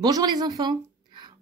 Bonjour les enfants,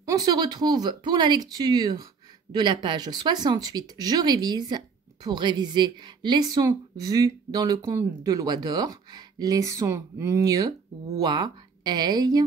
on se retrouve pour la lecture de la page 68. Je révise pour réviser les sons vus dans le conte de l'Oie d'Or, les sons gne, wa, ei,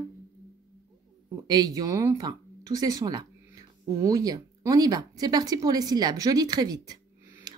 ayon, enfin tous ces sons-là. Ouille, on y va, c'est parti pour les syllabes, je lis très vite.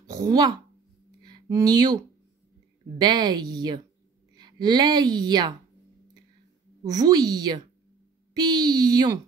Roi, nio, beille, leia, vouille, pillon,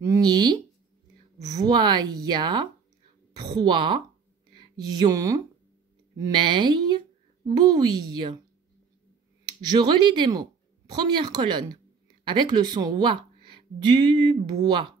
ni, voya, proie, yon, meille, bouille. Je relis des mots. Première colonne, avec le son wa, du bois,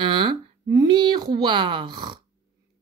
un miroir,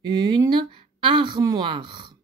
une armoire.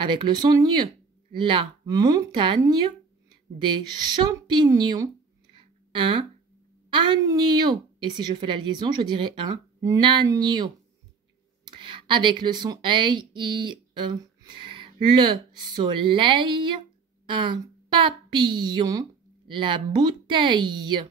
Avec le son gne, la montagne, des champignons, un agneau. Et si je fais la liaison, je dirais un agneau. Avec le son ei, i, le soleil, un papillon, la bouteille.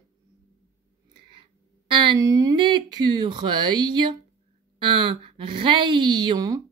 Un écureuil, un rayon,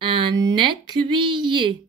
un écuyer.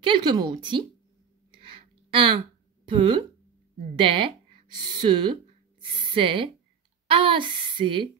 Quelques mots outils. Un peu, des, ce, c'est, assez,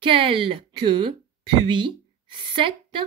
quelque, puis, cette,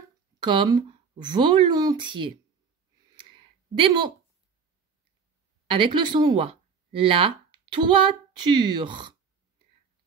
comme, volontiers. Des mots avec le son oie. La toiture,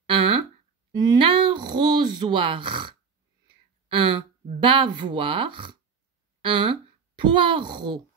un arrosoir, un bavoir, un poireau.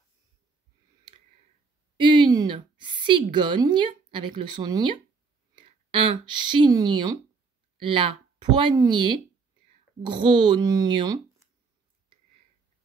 Une cigogne, avec le son gne, un chignon, la poignée, grognon,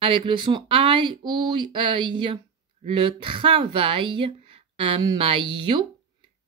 avec le son aïe, ouille, œil, le travail, un maillot,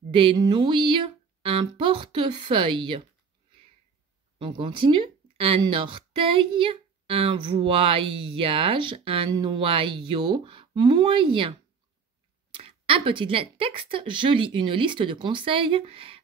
des nouilles, un portefeuille. On continue, un orteil, un voyage, un noyau, moyen. Un petit texte, je lis une liste de conseils.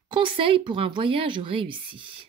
Conseils pour un voyage réussi.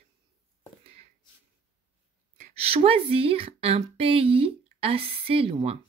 Choisir un pays assez loin.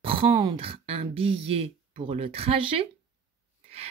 Prendre un billet pour le trajet.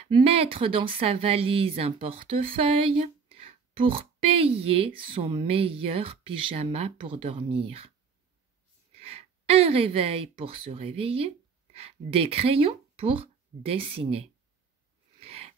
Mettre dans sa valise un portefeuille pour payer son meilleur pyjama pour dormir. Un réveil pour se réveiller. Des crayons pour dessiner.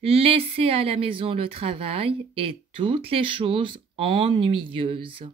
Laisser à la maison le travail et toutes les choses ennuyeuses.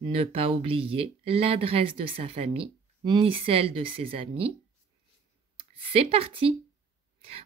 Ne pas oublier l'adresse de sa famille, ni celle de ses amis. C'est parti!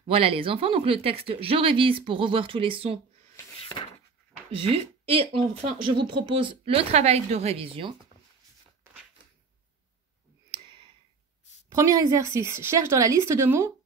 Voilà les enfants, donc le texte, je révise pour revoir tous les sons vus. Et enfin, je vous propose le travail de révision. Premier exercice, cherche dans la liste de mots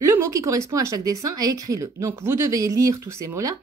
le mot qui correspond à chaque dessin et écris-le. Donc, vous devez lire tous ces mots-là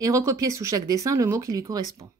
et recopier sous chaque dessin le mot qui lui correspond.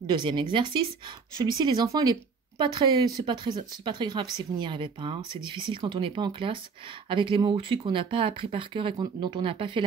Deuxième exercice, celui-ci, les enfants, il est pas très, c'est pas très grave si vous n'y arrivez pas. Hein. C'est difficile quand on n'est pas en classe avec les mots au-dessus qu'on n'a pas appris par cœur et dont on n'a pas fait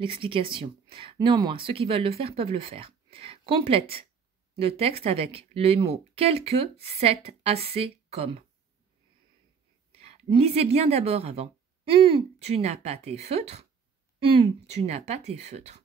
l'explication. Néanmoins, ceux qui veulent le faire peuvent le faire. Complète le texte avec les mots quelque, cette, assez, comme. Lisez bien d'abord avant. Tu n'as pas tes feutres. Tu n'as pas tes feutres.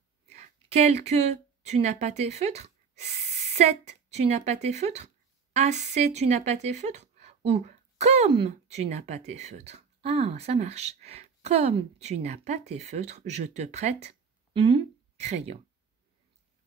Quelque, tu n'as pas tes feutres. Cette, tu n'as pas tes feutres. Assez, tu n'as pas tes feutres. Ou comme tu n'as pas tes feutres. Ah, ça marche. Comme tu n'as pas tes feutres, je te prête un crayon.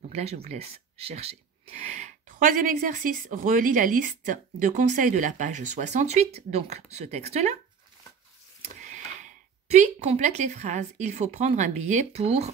Donc là, je vous laisse chercher. Troisième exercice, relis la liste de conseils de la page 68, donc ce texte-là. Puis, complète les phrases. Il faut prendre un billet pour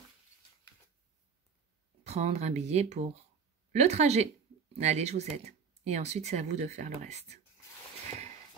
le trajet. Allez, je vous aide. Et ensuite, c'est à vous de faire le reste.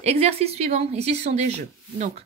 Exercice suivant. Ici, ce sont des jeux. Donc,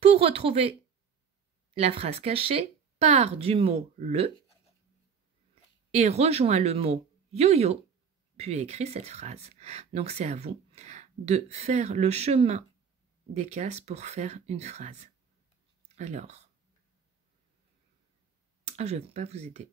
pour retrouver la phrase cachée, pars du mot le et rejoins le mot yo-yo, puis écris cette phrase. Donc, c'est à vous de faire le chemin des cases pour faire une phrase. Alors, je ne vais pas vous aider.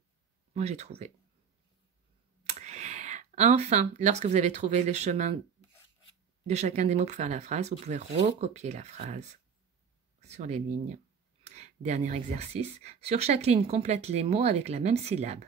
Moi, j'ai trouvé. Enfin, lorsque vous avez trouvé le chemin de chacun des mots pour faire la phrase, vous pouvez recopier la phrase sur les lignes. Dernier exercice. Sur chaque ligne, complète les mots avec la même syllabe.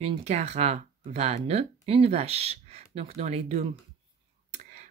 Une caravane, une vache. Donc, dans les deux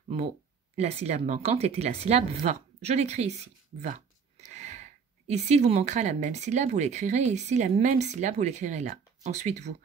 mots, la syllabe manquante était la syllabe va. Je l'écris ici, va. Ici, il vous manquera la même syllabe, vous l'écrirez. Ici, la même syllabe, vous l'écrirez là. Ensuite, vous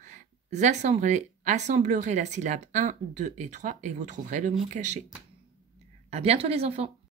assemblerez la syllabe 1, 2 et 3 et vous trouverez le mot caché. À bientôt les enfants!